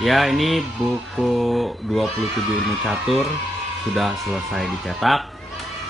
Ya, ini buku 27 ilmu catur sudah selesai dicetak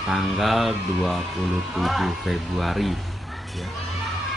tanggal 27 Februari ya.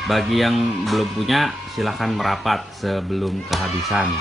Bagi yang belum punya silahkan merapat sebelum kehabisan.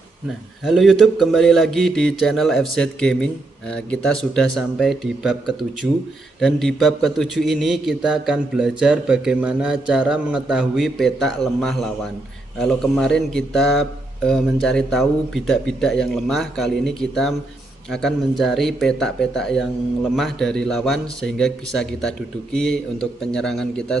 Nah, halo YouTube, kembali lagi di channel FZ Gaming. Kita sudah sampai di bab ke-7, dan di bab ke-7 ini kita akan belajar bagaimana cara mengetahui peta lemah lawan. Kalau kemarin kita mencari tahu bidak-bidak yang lemah, kali ini kita akan mencari petak-petak yang lemah dari lawan sehingga bisa kita duduki untuk penyerangan kita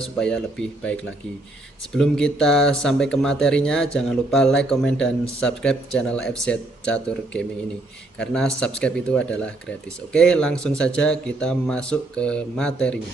supaya lebih baik lagi. Sebelum kita sampai ke materinya, jangan lupa like, komen, dan subscribe channel FZ Catur Gaming ini, karena subscribe itu adalah gratis. Oke, langsung saja kita masuk ke materinya.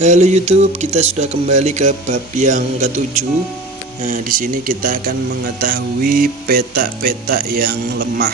Halo YouTube, kita sudah kembali ke bab yang ke-7. Nah, di sini kita akan mengetahui petak-petak yang lemah.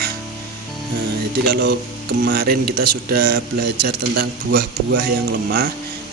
Nah, jadi kalau kemarin kita sudah belajar tentang buah-buah yang lemah,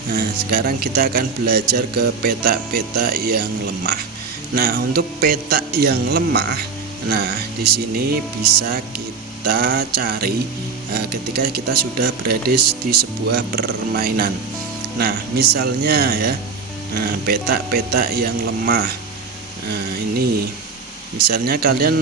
nah sekarang kita akan belajar ke petak-petak yang lemah. Nah, untuk petak yang lemah, nah di sini bisa kita cari ketika kita sudah berada di sebuah permainan. Nah, misalnya ya, petak-petak yang lemah. Nah, ini misalnya kalian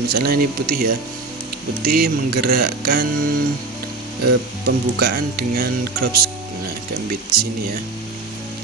misalnya ini putih ya. Putih menggerakkan pembukaan dengan grabs, nah gambit sini ya.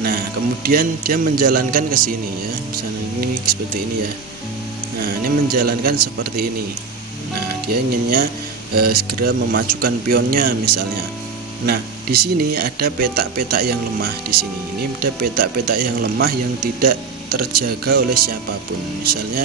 Nah, kemudian dia menjalankan ke sini ya. Misalnya ini seperti ini ya. Nah, ini menjalankan seperti ini. Nah, dia inginnya segera memajukan pionnya misalnya. Nah, di sini ada petak-petak yang lemah di sini. Ini ada petak-petak yang lemah yang tidak terjaga oleh siapapun. Misalnya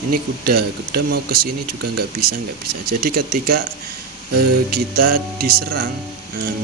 ini kuda mau ke sini juga nggak bisa. Jadi ketika kita diserang,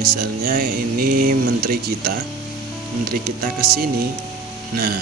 misalnya ini menteri kita ke sini, nah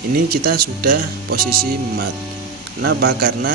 ini kita sudah posisi mat. Kenapa? Karena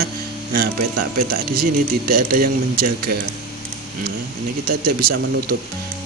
nah petak-petak di sini tidak ada yang menjaga. Ini kita tidak bisa menutup.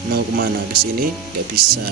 Mau kemana? Ke sini nggak bisa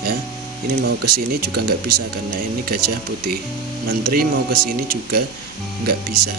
ya. Ini mau ke sini juga nggak bisa karena ini gajah putih. Menteri mau ke sini juga nggak bisa.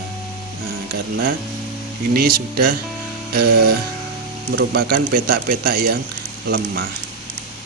Nah, karena ini sudah merupakan petak-petak yang lemah.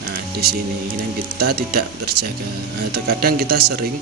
Nah, di sini yang kita tidak terjaga. Nah, terkadang kita sering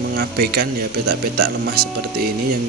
mengabaikan ya petak-petak lemah seperti ini yang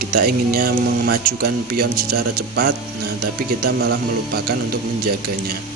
kita inginnya memajukan pion secara cepat. Nah, tapi kita malah melupakan untuk menjaganya.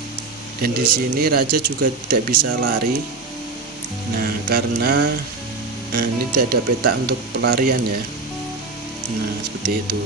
Dan di sini raja juga tidak bisa lari. Nah, karena ini tidak ada peta untuk pelarian ya. Nah, seperti itu.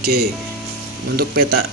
Oke, untuk peta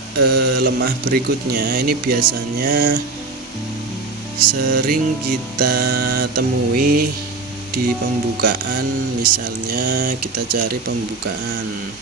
lemah berikutnya ini biasanya sering kita temui di pembukaan. Misalnya kita cari pembukaan,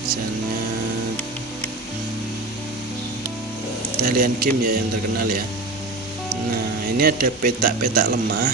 misalnya Italian game ya yang terkenal ya. Nah, ini ada petak-petak lemah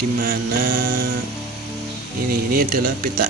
dimana ini adalah petak.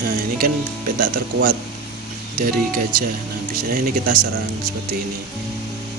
Nah, ini kan petak terkuat dari gajah. Nah, biasanya ini kita serang seperti ini.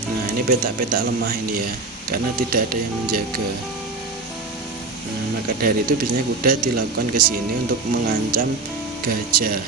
Nah, ini petak-petak lemah ini ya, karena tidak ada yang menjaga. Nah, maka dari itu biasanya kuda dilakukan ke sini untuk mengancam gajah.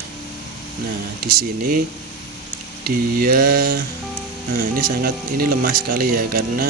Nah, di sini dia ini lemah sekali ya, karena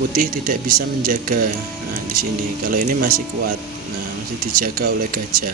putih tidak bisa menjaga. Nah, di sini kalau ini masih kuat. Nah, masih dijaga oleh gajah.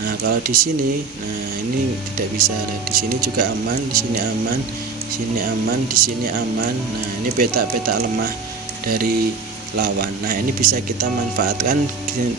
Nah, kalau di sini, nah ini tidak bisa. Nah, di sini juga aman, di sini aman, di sini aman, di sini aman. Nah, ini petak-petak lemah dari lawan. Nah, ini bisa kita manfaatkan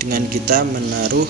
dengan kita menaruh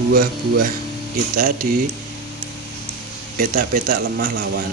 buah-buah kita di petak-petak lemah lawan.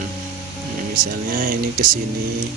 Nah, misalnya ini ke sini.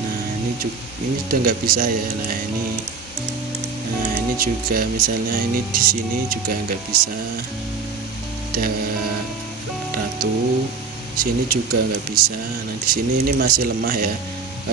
Nah, ini sudah nggak bisa ya. Nah, ini juga misalnya ini di sini juga nggak bisa. Ada ratu, sini juga nggak bisa. Nah, di sini ini masih lemah ya.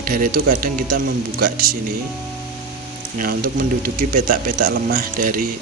Dari itu kadang kita membuka di sini. Nah, untuk menduduki petak-petak lemah dari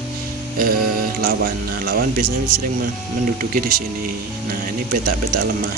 lawan. Nah, lawan biasanya sering menduduki di sini. Nah, ini petak-petak lemah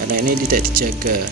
karena ini tidak dijaga.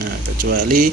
Nah, kecuali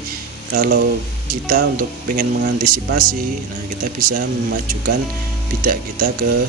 kalau kita untuk pengen mengantisipasi, nah kita bisa memajukan bidak kita ke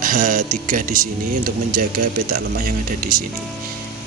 H3 di sini untuk menjaga petak lemah yang ada di sini.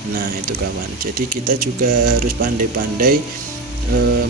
Nah itu kawan, jadi kita juga harus pandai-pandai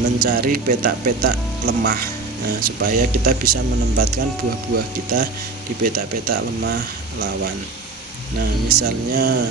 mencari petak-petak lemah, nah, supaya kita bisa menempatkan buah-buah kita di petak-petak lemah lawan. Nah misalnya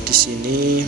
di sini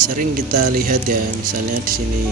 sering kita lihat ya, misalnya di sini.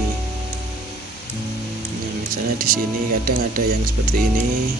Nah, misalnya di sini kadang ada yang seperti ini.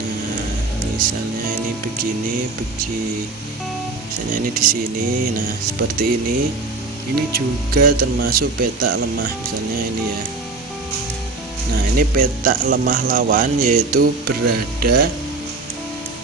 Nah, misalnya ini begini, misalnya ini di sini. Nah, seperti ini. Ini juga termasuk petak lemah, misalnya ini ya. Nah, ini petak lemah lawan, yaitu berada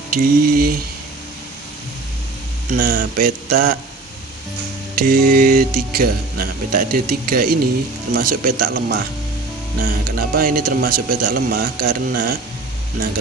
di petak D3. Nah, petak D3 ini termasuk petak lemah. Nah, kenapa ini termasuk petak lemah? Karena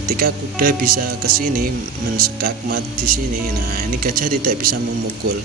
ketika kuda bisa ke sini mensekak mat di sini. Nah, ini gajah tidak bisa memukul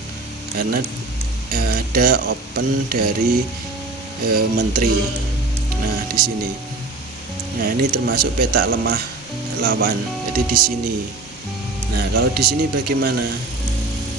karena ada open dari menteri. Nah, di sini. Nah, ini termasuk petak lemah lawan. Jadi di sini. Nah, kalau di sini bagaimana?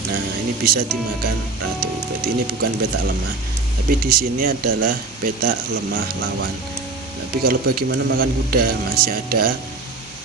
Nah, ini bisa dimakan ratu. Berarti ini bukan petak lemah, tapi di sini adalah petak lemah lawan. Tapi kalau bagaimana makan kuda, masih ada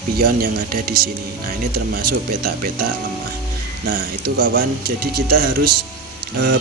pion yang ada di sini. Nah, ini termasuk petak-petak lemah. Nah, itu kawan. Jadi kita harus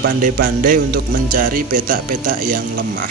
pandai-pandai untuk mencari petak-petak yang lemah.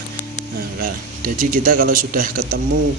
Nah, jadi kita kalau sudah ketemu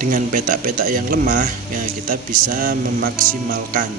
dengan petak-petak yang lemah, ya kita bisa memaksimalkan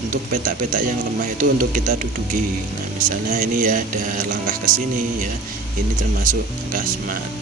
untuk petak-petak yang lemah itu untuk kita duduki. Nah, misalnya ini ya ada langkah ke sini ya. Ini termasuk langkah smart.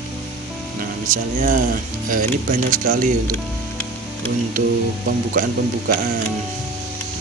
Nah, misalnya ini banyak sekali untuk pembukaan.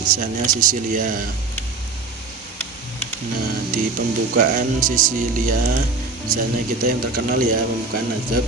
Misalnya Sisilia. Nah, di pembukaan Sisilia, misalnya kita yang terkenal ya, pembukaan Najab.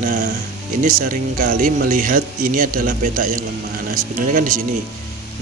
Nah, ini seringkali melihat ini adalah petak yang lemah. Nah, sebenarnya kan di sini.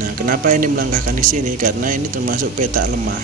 Nah, kenapa ini melangkahkan di sini? Karena ini termasuk petak lemah.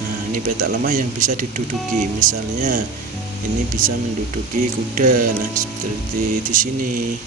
Nah, ini petak lemah yang bisa diduduki. Misalnya ini bisa menduduki kuda. Nah, seperti di sini.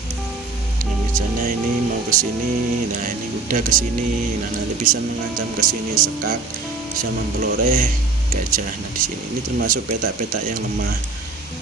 Nah, misalnya ini mau ke sini. Nah, ini kuda ke sini. Nah, nanti bisa mengancam ke sini sekak, bisa mempeloreh gajah. Nah, di sini ini termasuk petak-petak yang lemah.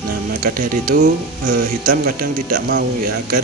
Nah, maka dari itu hitam kadang tidak mau ya, agar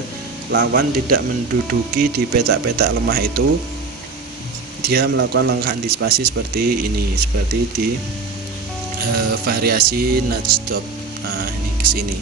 lawan tidak menduduki di petak-petak lemah itu, dia melakukan langkah antisipasi seperti ini, seperti di variasi nut stop. Nah, ini ke sini.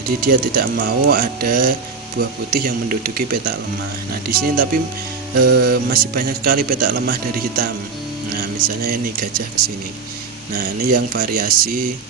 Jadi dia tidak mau ada buah putih yang menduduki petak lemah. Nah, di sini tapi masih banyak sekali petak lemah dari hitam. Nah, misalnya ini gajah ke sini. Nah, ini yang variasi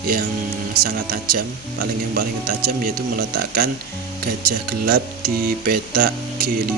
yang sangat tajam, paling tajam yaitu meletakkan gajah gelap di petak G5.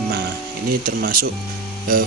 Ini termasuk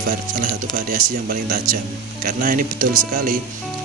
salah satu variasi yang paling tajam, karena ini betul sekali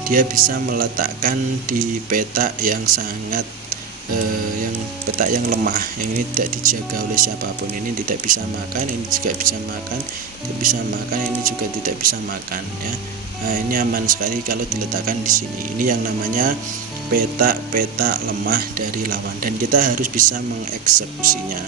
dia bisa meletakkan di petak yang sangat petak yang lemah, yang ini tidak dijaga oleh siapapun. Ini tidak bisa makan, ini juga bisa makan, tidak bisa makan, ini juga tidak bisa makan ya. Nah, ini aman sekali kalau diletakkan di sini. Ini yang namanya petak-petak lemah dari lawan, dan kita harus bisa mengeksekusinya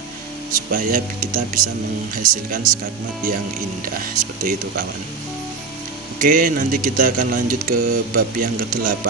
supaya kita bisa menghasilkan skakmat yang indah seperti itu kawan. Oke, nanti kita akan lanjut ke bab yang ke-8.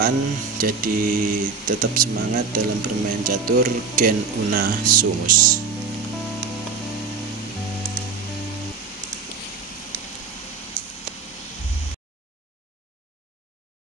Jadi tetap semangat dalam bermain catur, Gen Una Sumus.